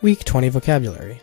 Week 20 Vocabulary.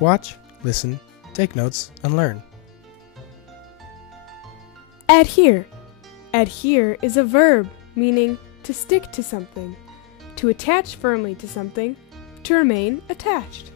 Watch, listen, take notes, and learn. Adhere. Adhere is a verb meaning to stick to something, to attach firmly to something, to remain attached.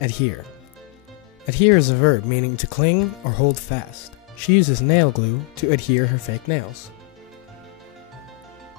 Adhere. Adhere is a verb meaning to cling or hold fast. She uses nail glue to adhere her fake nails.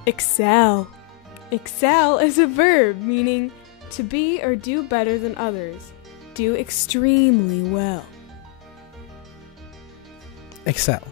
Excel. Excel is a verb meaning to be or do better than others, do extremely well. Excel.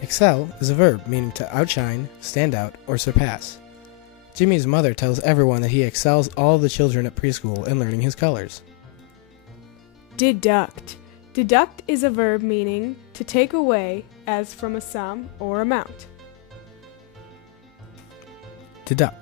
Excel is a verb meaning to outshine, stand out, or surpass. Jimmy's mother tells everyone that he excels all the children at preschool in learning his colors. Deduct. Deduct is a verb meaning to take away as from a sum or amount. Deduct.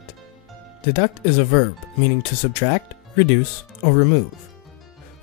Deduct is a verb meaning to subtract, reduce, or remove.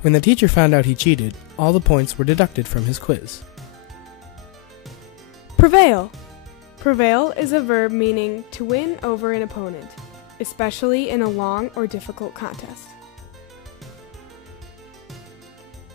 When the teacher found out he cheated, all the points were deducted from his quiz. Prevail. Prevail is a verb meaning to win over an opponent, especially in a long or difficult contest.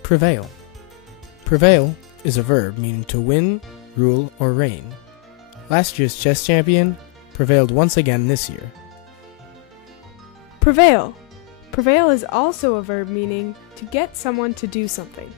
Prevail. Prevail is a verb meaning to win, rule, or reign. Last year's chess champion prevailed once again this year. Prevail. Prevail is also a verb meaning to get someone to do something.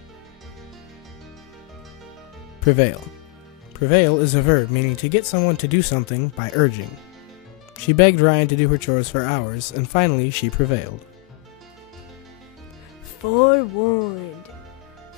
Prevail. Prevail is a verb meaning to get someone to do something by urging. She begged Ryan to do her chores for hours, and finally she prevailed. Forewarned.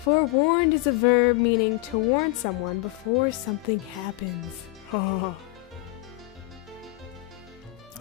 Forewarned is a verb meaning to warn someone before something happens.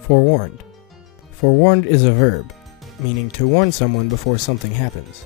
Forewarned. Forewarned is a verb meaning to warn someone before something happens.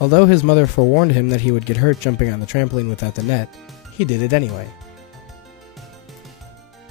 Although his mother forewarned him that he would get hurt jumping on the trampoline without the net, he did it anyway.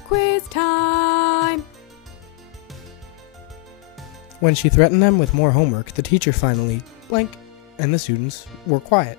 Quiz time! When she threatened them with more homework, the teacher finally blank, and the students were quiet.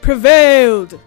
Prevailed!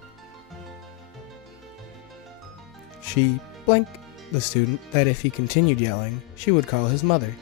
She blank the student that if he continued yelling, she would call his mother.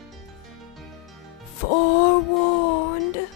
Forewarned.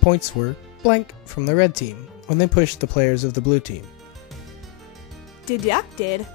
Points were blank from the red team when they pushed the players of the blue team. Deducted.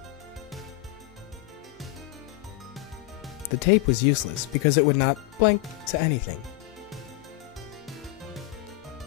The tape was useless because it would not blank to anything.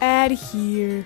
Adhere.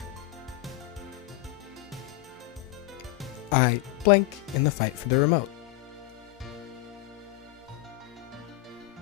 I blank in the fight for the remote.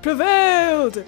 Prevailed!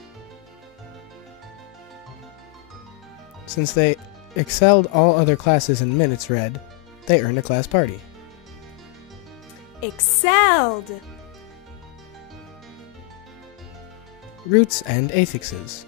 Since they excelled all other classes in minutes read, they earned a class party. Excelled! Roots and affixes.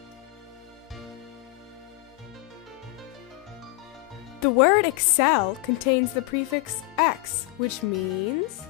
The word excel contains the prefix x, which means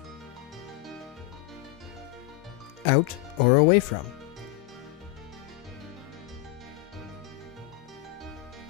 Out or away from.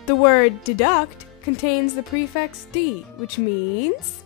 the word deduct contains the prefix d, which means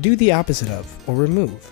Do the opposite of or remove.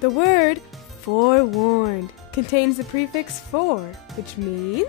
the word forewarned contains the prefix for, which means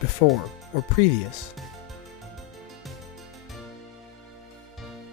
Before or previous.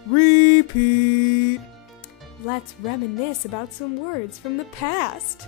repeat. Let's reminisce about some words from the past.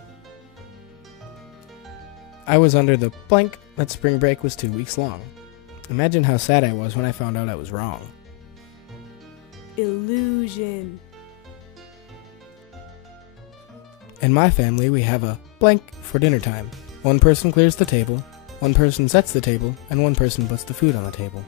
I was under the blank that spring break was 2 weeks long. Imagine how sad I was when I found out I was wrong. Illusion. In my family, we have a blank for dinner time. One person clears the table, one person sets the table, and one person puts the food on the table.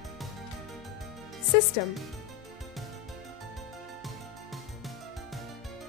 System.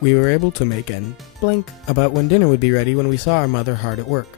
We were able to make an blank about when dinner would be ready when we saw our mother hard at work.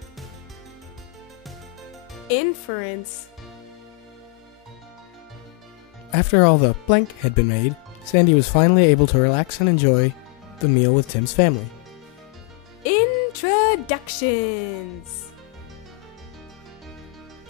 Inference. After all the blank had been made, Sandy was finally able to relax and enjoy the meal with Tim's family. Introductions.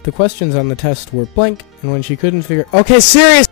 The questions on the test were blank, and when she couldn't figure... Okay, serious!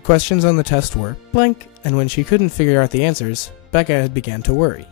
The questions on the test were blank, and when she couldn't figure out the answers, Becca had began to worry.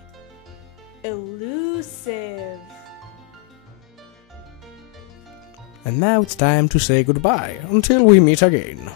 Elusive. And now it's time to say goodbye until we meet again.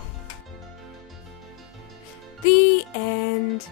The end.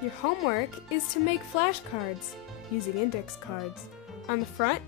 Your homework is to make flashcards using index cards. On the front,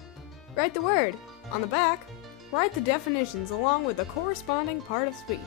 write the word. On the back, write the definitions along with the corresponding part of speech.